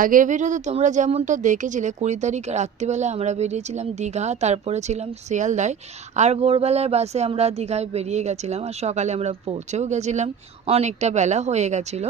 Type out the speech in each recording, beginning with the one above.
আগের ভিডিওতে তোমরা যেমনটা দেখেছিলে 20 তারিখ রাত্রিবেলা আমরা বেরিয়েছিলাম দীঘা, তারপরে ছিলাম শিয়ালদায়। আর ভোরবেলার বাসে আমরা দীঘায় বেরিয়ে গেছিলাম, আর সকালে আমরা পৌঁছেও গেছিলাম, অনেকটা বেলা হয়ে গেছিলো।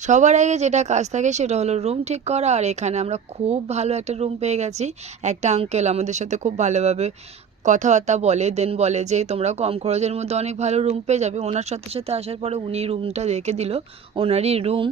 সবার আগে যেটা কাজ থাকে সেটা হলো রুম ঠিক করা। আর এখানে আমরা খুব ভালো একটা রুম পেয়ে গেছি। একটা আঙ্কেল আমাদের সাথে খুব ভালোভাবে কথাবার্তা বলে, দেন বলে যে তোমরা কম খরচের মধ্যে অনেক ভালো রুম পেয়ে যাবে। ওনার সাথে সাথে আসার পরে উনি রুমটা রেখে দিল, ওনারই রুম।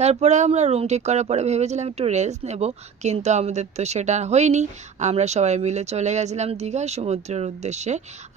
তারপরে আমরা রুম ঠিক করার পরে ভেবেছিলাম একটু রেস্ট নেব, কিন্তু আমাদের তো সেটা হয়নি। আমরা সবাই মিলে চলে গেছিলাম দীঘার সমুদ্রের উদ্দেশ্যে।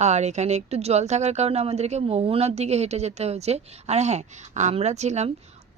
আর এখানে একটু জল থাকার কারণে আমাদেরকে মোহনার দিকে হেঁটে যেতে হয়েছে। আর হ্যাঁ, আমরা ছিলাম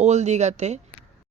ওল্ড দীঘাতে।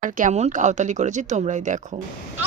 আর কেমন কাউতালি করেছি তোমরাই দেখো।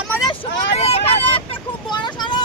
আমাদের সমুদ্রে এখানে একটা খুব বড় সড়ো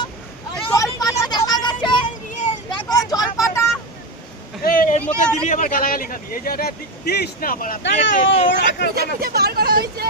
জলপাতা দেখা যাচ্ছে। দেখো জলপাতা। এর মধ্যে দিবি আবার গালাগালি খাবি। এই জায়গাটা দিস না আবার। আপনি ওরা খুঁজে বার করা হয়েছে।